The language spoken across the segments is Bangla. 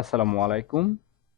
আসসালামু আলাইকুম।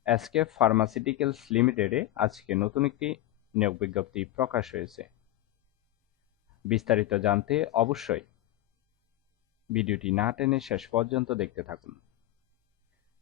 এসকে ফার্মাসিউটিক্যালস লিমিটেডে আজকে নতুন একটি নিয়োগ বিজ্ঞপ্তি প্রকাশ হয়েছে। বিস্তারিত জানতে অবশ্যই ভিডিওটি না টেনে শেষ পর্যন্ত দেখতে থাকুন।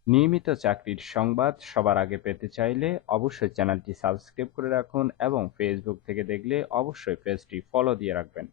নিয়মিত চাকরির সংবাদ সবার আগে পেতে চাইলে অবশ্যই চ্যানেলটি সাবস্ক্রাইব করে রাখুন এবং ফেসবুক থেকে দেখলে অবশ্যই পেজটি ফলো দিয়ে রাখবেন।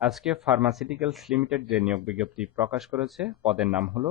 আজকে ফার্মাসিউটিক্যালস লিমিটেড যে নিয়োগ বিজ্ঞপ্তি প্রকাশ করেছে পদের নাম হলো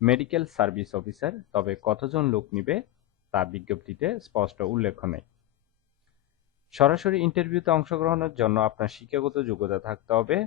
মেডিকেল সার্ভিস অফিসার, তবে কতজন লোক নিবে তা বিজ্ঞপ্তিতে স্পষ্ট উল্লেখ নেই। সরাসরি ইন্টারভিউতে অংশগ্রহণের জন্য আপনার শিক্ষাগত যোগ্যতা থাকতে হবে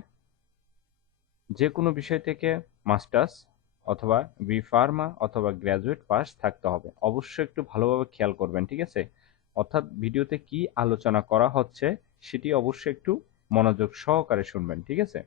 যে কোনো বিষয় থেকে মাস্টার্স অথবা বি ফার্মা অথবা গ্র্যাজুয়েট পাস থাকতে হবে। অবশ্যই একটু ভালোভাবে খেয়াল করবেন, ঠিক আছে? অর্থাৎ ভিডিওতে কি আলোচনা করা হচ্ছে সেটি অবশ্যই একটু মনোযোগ সহকারে শুনবেন, ঠিক আছে?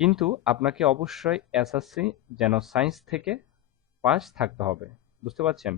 কিন্তু আপনাকে অবশ্যই এসএসসি যেন সায়েন্স থেকে পাস থাকতে হবে, বুঝতে পারছেন?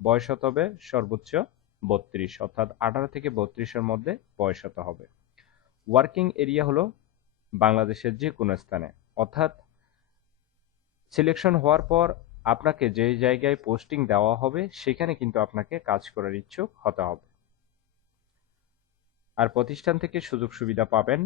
বয়স হতে হবে সর্বোচ্চ 32, অর্থাৎ 18 থেকে 32-এর মধ্যে বয়স হতে হবে। ওয়ার্কিং এরিয়া হলো বাংলাদেশের যে কোনো স্থানে, অর্থাৎ সিলেকশন হওয়ার পর আপনাকে যে জায়গায় পোস্টিং দেওয়া হবে সেখানে কিন্তু আপনাকে কাজ করার ইচ্ছুক হতে হবে। আর প্রতিষ্ঠান থেকে সুযোগ সুবিধা পাবেন,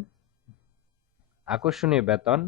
আকর্ষণীয় বেতন,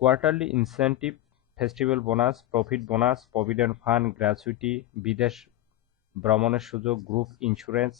quarterly incentive, festival bonus, profit bonus, provident fund, gratuity, বিদেশ ভ্রমণের সুযোগ, গ্রুপ ইন্স্যুরেন্স,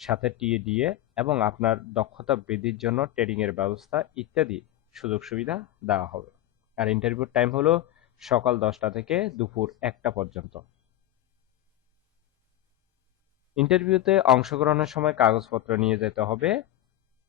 সাথে টিএডিএ এবং আপনার দক্ষতা বৃদ্ধির জন্য ট্রেনিংয়ের ব্যবস্থা ইত্যাদি সুযোগ সুবিধা দেওয়া হবে। আর ইন্টারভিউর টাইম হলো সকাল 10টা থেকে দুপুর 1টা পর্যন্ত। ইন্টারভিউতে অংশগ্রহণের সময় কাগজপত্র নিয়ে যেতে হবে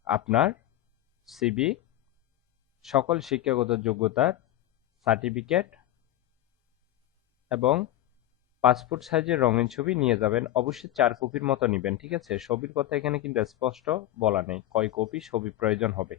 আপনার সিভি, সকল শিক্ষাগত যোগ্যতার সার্টিফিকেট এবং পাসপোর্ট সাইজের রঙিন ছবি নিয়ে যাবেন। অবশ্যই 4 কপির মতো নেবেন, ঠিক আছে? ছবির কথা এখানে কিন্তু স্পষ্ট বলা নেই কয় কপি ছবি প্রয়োজন হবে।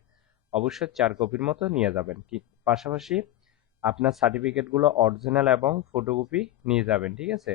অবশ্যই 4 কপির মতো নিয়ে যাবেন। পাশাপাশি আপনার সার্টিফিকেটগুলো অরিজিনাল এবং ফটোকপি নিয়ে যাবেন, ঠিক আছে?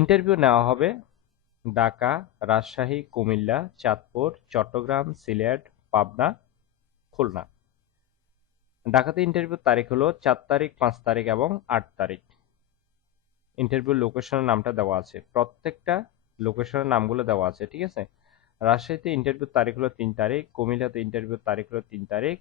ইন্টারভিউ নেওয়া হবে ঢাকা, রাজশাহী, কুমিল্লা, চাঁদপুর, চট্টগ্রাম, সিলেট, পাবনা, খুলনা। ঢাকাতে ইন্টারভিউর তারিখ হলো 4 তারিখ, 5 তারিখ এবং 8 তারিখ। ইন্টারভিউ লোকেশনের নামটা দেওয়া আছে, প্রত্যেকটা লোকেশনের নামগুলো দেওয়া আছে, ঠিক আছে? রাজশাহীতে ইন্টারভিউর তারিখ হলো 3 তারিখ, কুমিল্লাতে ইন্টারভিউর তারিখ হলো 3 তারিখ,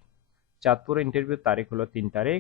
চাঁদপুরে ইন্টারভিউর তারিখ হলো 3 তারিখ,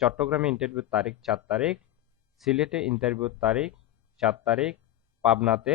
চট্টগ্রামে ইন্টারভিউর তারিখ 4 তারিখ, সিলেটে ইন্টারভিউর তারিখ 4 তারিখ, পাবনাতে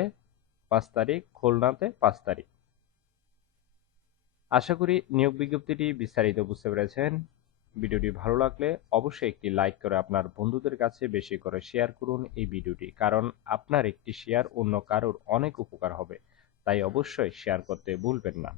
5 তারিখ, খুলনাতে 5 তারিখ। আশা করি নিয়োগ বিজ্ঞপ্তিটি বিস্তারিত বুঝতে পেরেছেন। ভিডিওটি ভালো লাগলে অবশ্যই একটি লাইক করে আপনার বন্ধুদের কাছে বেশি করে শেয়ার করুন এই ভিডিওটি, কারণ আপনার একটি শেয়ার অন্য কারোর অনেক উপকার হবে, তাই অবশ্যই শেয়ার করতে ভুলবেন না।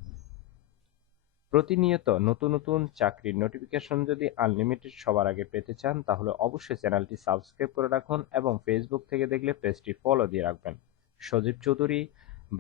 প্রতিনিয়ত নতুন নতুন চাকরির নোটিফিকেশন যদি আনলিমিটেড সবার আগে পেতে চান তাহলে অবশ্যই চ্যানেলটি সাবস্ক্রাইব করে রাখুন এবং ফেসবুক থেকে দেখলে পেজটি ফলো দিয়ে রাখবেন। সজীব চৌধুরী,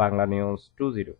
বাংলা নিউজ 20।